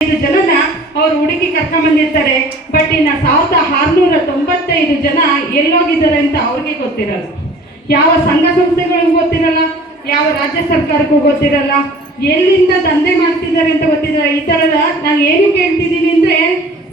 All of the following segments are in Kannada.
ಜನನ ಅವ್ರು ಹುಡುಗಿ ಕರ್ಕೊಂಡ್ ಬಂದಿರ್ತಾರೆ. ಬಟ್ ಇನ್ನು 1695 ಜನ ಎಲ್ಲೋಗಿದ್ದಾರೆ ಅಂತ ಅವ್ರಿಗೆ ಗೊತ್ತಿರಲ್ಲ. ಯಾವ ಸಂಘ ಸಂಸ್ಥೆಗಳಿಗೂ ಗೊತ್ತಿರಲ್ಲ, ಯಾವ ರಾಜ್ಯ ಸರ್ಕಾರಕ್ಕೂ ಗೊತ್ತಿರಲ್ಲ, ಎಲ್ಲಿಂದ ದಂಧೆ ಮಾಡ್ತಿದ್ದಾರೆ ಅಂತ ಗೊತ್ತಿರಲ್ಲ. ಈ ಥರದ ನಾನು ಏನು ಕೇಳ್ತಿದ್ದೀನಿ ಅಂದರೆ,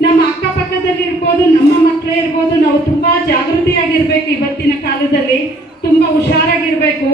ನಮ್ಮ ಅಕ್ಕಪಕ್ಕದಲ್ಲಿ ಇರ್ಬೋದು, ನಮ್ಮ ಮಕ್ಕಳೇ ಇರ್ಬೋದು, ನಾವು ತುಂಬ ಜಾಗೃತಿಯಾಗಿರ್ಬೇಕು. ಇವತ್ತಿನ ಕಾಲದಲ್ಲಿ ತುಂಬ ಹುಷಾರಾಗಿರ್ಬೇಕು.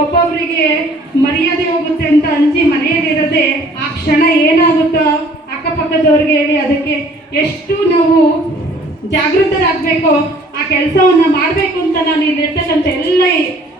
ಒಬ್ಬೊಬ್ಬರಿಗೆ ಮರ್ಯಾದೆ ಹೋಗುತ್ತೆ ಅಂತ ಅಂಜಿ ಮನೆಯಲ್ಲಿರೋದೆ ಆ ಕ್ಷಣ ಏನಾಗುತ್ತೋ ಅಕ್ಕಪಕ್ಕದವ್ರಿಗೆ ಹೇಳಿ ಅದಕ್ಕೆ ಎಷ್ಟು ನಾವು ಜಾಗೃತರಾಗಬೇಕೋ ಆ ಕೆಲಸವನ್ನು ಮಾಡಬೇಕು ಅಂತ ನಾನು ಇಲ್ಲಿರ್ತಕ್ಕಂಥ ಎಲ್ಲ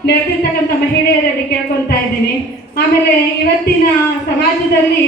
ನೆರೆದಿರ್ತಕ್ಕಂಥ ಮಹಿಳೆಯರಲ್ಲಿ ಕೇಳ್ಕೊತಾ ಇದ್ದೀನಿ. ಆಮೇಲೆ ಇವತ್ತಿನ ಸಮಾಜದಲ್ಲಿ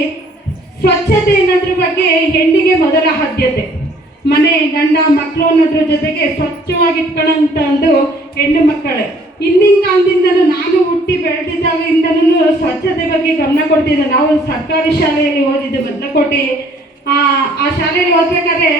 ಸ್ವಚ್ಛತೆ ಅನ್ನೋದ್ರ ಬಗ್ಗೆ ಹೆಣ್ಣಿಗೆ ಮೊದಲ ಆದ್ಯತೆ. ಮನೆ, ಗಂಡ, ಮಕ್ಕಳು ಅನ್ನೋದ್ರ ಜೊತೆಗೆ ಸ್ವಚ್ಛವಾಗಿಟ್ಕೊಳ್ಳೋಂಥ ಒಂದು ಹೆಣ್ಣು ಮಕ್ಕಳೇ. ಹಿಂದಿನ ಕಾಲದಿಂದಲೂ ನಾನು ಹುಟ್ಟಿ ಬೆಳೆದಿದ್ದಾಗಿಂದಲೂ ಸ್ವಚ್ಛತೆ ಬಗ್ಗೆ ಗಮನ ಕೊಡ್ತಿದ್ದೆ. ನಾವು ಸರ್ಕಾರಿ ಶಾಲೆಯಲ್ಲಿ ಓದಿದ್ದು ಬದಲಕೋಟೆ. ಆ ಶಾಲೆಯಲ್ಲಿ ಓದ್ಬೇಕಾದ್ರೆ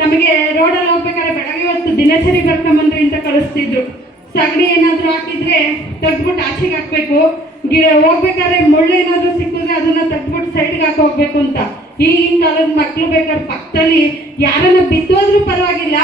ನಮಗೆ ರೋಡಲ್ಲಿ ಹೋಗ್ಬೇಕಾದ್ರೆ ಬೆಳಗ್ಗೆ ಹೊತ್ತು ದಿನಚರಿ ಬರ್ಕೊಂಬಂದ್ರಿ ಅಂತ ಕಳಿಸ್ತಿದ್ರು. ಸಗಣಿ ಏನಾದರೂ ಹಾಕಿದ್ರೆ ತೆಗ್ದ್ಬಿಟ್ಟು ಆಚೆಗೆ ಹಾಕ್ಬೇಕು, ಹೋಗ್ಬೇಕಾದ್ರೆ ಮುಳ್ಳೇನಾದ್ರೂ ಸಿಕ್ಕಿದ್ರೆ ಅದನ್ನ ತೆಗ್ದ್ಬಿಟ್ಟು ಸೈಡ್ಗೆ ಹಾಕಿ ಹೋಗ್ಬೇಕು ಅಂತ. ಈಗಿನ ಕಾಲದ ಮಕ್ಕಳು ಬೇಕಾದ್ರೆ ಪಕ್ಕದಲ್ಲಿ ಯಾರನ್ನ ಬಿದ್ದೋದ್ರೂ ಪರವಾಗಿಲ್ಲ,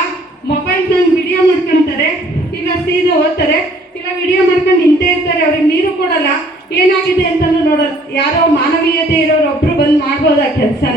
ಮೊಬೈಲ್ನಲ್ಲಿ ವಿಡಿಯೋ ಮಾಡ್ಕೊಂತಾರೆ, ಇಲ್ಲ ಸೀದಾ ಓದ್ತಾರೆ, ಇಲ್ಲ ವಿಡಿಯೋ ಮಾಡ್ಕೊಂಡು ನಿಂತೇ ಇರ್ತಾರೆ. ಅವ್ರಿಗೆ ನೀರು ಕೊಡಲ್ಲ, ಏನಾಗಿದೆ ಅಂತಲೂ ನೋಡಲ್ಲ. ಯಾರೋ ಮಾನವೀಯತೆ ಇರೋರು ಒಬ್ರು ಬಂದು ಮಾಡ್ಬೋದು ಆ ಕೆಲಸನ.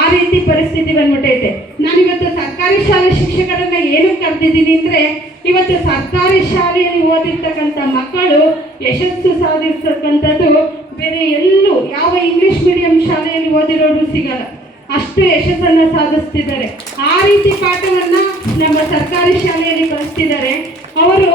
ಆ ರೀತಿ ಪರಿಸ್ಥಿತಿ ಬಂದ್ಬಿಟ್ಟೈತೆ. ನಾನಿವತ್ತು ಸರ್ಕಾರಿ ಶಾಲೆ ಶಿಕ್ಷಕರನ್ನ ಏನಕ್ಕೆ ಕರೆದಿದ್ದೀನಿ ಅಂದರೆ, ಇವತ್ತು ಸರ್ಕಾರಿ ಶಾಲೆಯಲ್ಲಿ ಓದಿರ್ತಕ್ಕಂಥ ಮಕ್ಕಳು ಯಶಸ್ಸು ಸಾಧಿಸ್ತಕ್ಕಂಥದ್ದು ಬೇರೆ ಎಲ್ಲೂ ಯಾವ ಇಂಗ್ಲಿಷ್ ಮೀಡಿಯಂ ಶಾಲೆಯಲ್ಲಿ ಓದಿರೋರು ಸಿಗಲ್ಲ. ಅಷ್ಟು ಯಶಸ್ಸನ್ನು ಸಾಧಿಸ್ತಿದ್ದಾರೆ. ಆ ರೀತಿ ಪಾಠವನ್ನು ನಮ್ಮ ಸರ್ಕಾರಿ ಶಾಲೆಯಲ್ಲಿ ಕಲಿಸ್ತಿದ್ದಾರೆ. ಅವರು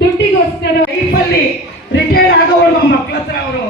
ದುಡ್ಡಿಗೋಸ್ಕರ ಲೈಫಲ್ಲಿ ರಿಟೈರ್ಡ್ ಆಗೋರು ಮಕ್ಕಳ ಹತ್ರ ಅವರು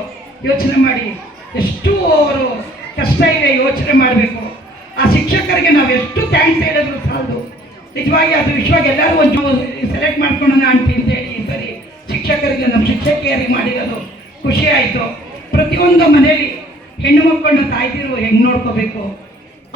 ಯೋಚನೆ ಮಾಡಿ ಎಷ್ಟು ಅವರು ಕಷ್ಟ ಇದೆ ಯೋಚನೆ ಮಾಡಬೇಕು. ಆ ಶಿಕ್ಷಕರಿಗೆ ನಾವು ಎಷ್ಟು ಥ್ಯಾಂಕ್ಸ್ ಹೇಳಿದ್ರು ಸಾಲದು. ನಿಜವಾಗಿ ಅದು ವಿಶ್ವವಾಗಿ ಎಲ್ಲರೂ ಒಂದು ಸೆಲೆಕ್ಟ್ ಮಾಡ್ಕೊಳ್ಳೋಣ ಅಂತೇಳಿ ಈ ಸರಿ ಶಿಕ್ಷಕರಿಗೆ, ನಮ್ಮ ಶಿಕ್ಷಕಿಯರಿಗೆ ಮಾಡಿರೋದು ಖುಷಿ ಆಯಿತು. ಪ್ರತಿಯೊಂದು ಮನೆಯಲ್ಲಿ ಹೆಣ್ಣು ಮಕ್ಕಳನ್ನ ತಾಯ್ದಿರು ಹೆಂಗೆ ನೋಡ್ಕೋಬೇಕು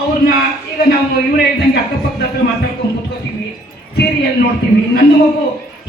ಅವ್ರನ್ನ. ಈಗ ನಾವು ಇವ್ರು ಹೇಳ್ದಂಗೆ ಅಕ್ಕಪಕ್ಕದ ಹತ್ರ ಮಾತಾಡ್ಕೊಂಡು ಕೂತ್ಕೋತೀವಿ, ಸೀರಿಯಲ್ ನೋಡ್ತೀವಿ. ನನ್ನ ಮಗು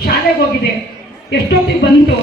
ಶಾಲೆಗೆ ಹೋಗಿದೆ, ಎಷ್ಟೊತ್ತಿಗೆ ಬಂತು,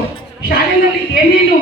ಶಾಲೆಯಲ್ಲಿ ಏನೇನು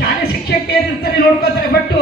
ಶಾಲೆ ಶಿಕ್ಷಕಿಯರು ಇರ್ತಾರೆ ನೋಡ್ಕೋತಾರೆ. ಬಟ್ಟು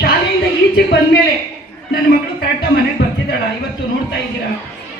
ಶಾಲೆಯಿಂದ ಈಚೆಗೆ ಬಂದಮೇಲೆ ನನ್ನ ಮಗಳು ಕರೆಕ್ಟಾಗಿ ಮನೆಗೆ ಬರ್ತಿದ್ದಾಳ. ಇವತ್ತು ನೋಡ್ತಾ ಇದ್ದೀರಾ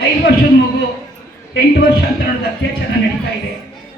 5 ವರ್ಷದ ಮಗು, 8 ವರ್ಷ ಅಂತ ನೋಡಿದ ಅತ್ಯಾಚಾರ ನಡೀತಾ ಇದೆ.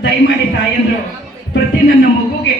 ದಯಮಾಡಿ ತಾಯಂದರು ಪ್ರತಿ ನನ್ನ ಮಗುಗೆ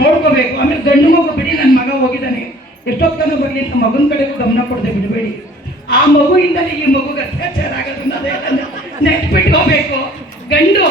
ನೋಡ್ಕೋಬೇಕು. ಆಮೇಲೆ ಗಂಡು ಮಗು ಬಿಡಿ, ನನ್ನ ಮಗ ಹೋಗಿದ್ದಾನೆ ಎಷ್ಟೊತ್ತನೂ ಬರಲಿ ಅಂತ ಮಗನ ಕಡೆಗೂ ಗಮನ ಕೊಡದೆ ಬಿಡಬೇಡಿ. ಆ ಮಗುವಿಂದಲೇ ಈ ಮಗುಗೆ ಅತ್ಯಾಚಾರ ಆಗೋದನ್ನ ಅದೆಲ್ಲ ನೆಟ್ಬಿಟ್ಕೋಬೇಕು. ಗಂಡು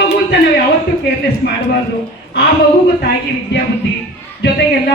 ಮಗು ಅಂತ ನಾವು ಯಾವತ್ತೂ ಕೇರ್ಲೆಸ್ ಮಾಡಬಾರ್ದು. ಆ ಮಗುಗೂ ತಾಯಿಗೆ ವಿದ್ಯಾಬುದ್ಧಿ ಜೊತೆಗೆಲ್ಲ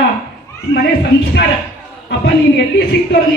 ಮನೆ ಸಂಸ್ಕಾರ. ಅಪ್ಪ ನೀನು ಎಲ್ಲಿ ಸಿಕ್ತೋರು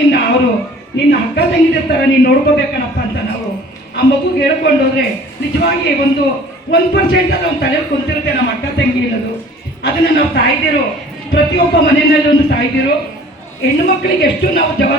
ನಿನ್ನ ಅಕ್ಕ ತಂಗಿದಿರ್ತಾರ, ನೀನು ನೋಡ್ಕೋಬೇಕಣಪ್ಪ ಅಂತ ನಾವು ಆ ಮಗುಗೆ ಹೇಳ್ಕೊಂಡೋದ್ರೆ ನಿಜವಾಗಿ 1% ಅವ್ನ ತಲೆಯಲ್ಲಿ ಕುಂತಿರುತ್ತೆ ನಮ್ಮ ಅಕ್ಕ ತಂಗಿ ಇರೋದು. ಅದನ್ನು ನಾವು ತಾಯ್ದಿರೋ ಪ್ರತಿಯೊಬ್ಬ ಮನೆಯಲ್ಲಿ ಒಂದು ತಾಯ್ದಿರೋ ಹೆಣ್ಣು ಮಕ್ಕಳಿಗೆ ಎಷ್ಟು ನಾವು ಜವಾಬ್ದಾರಿ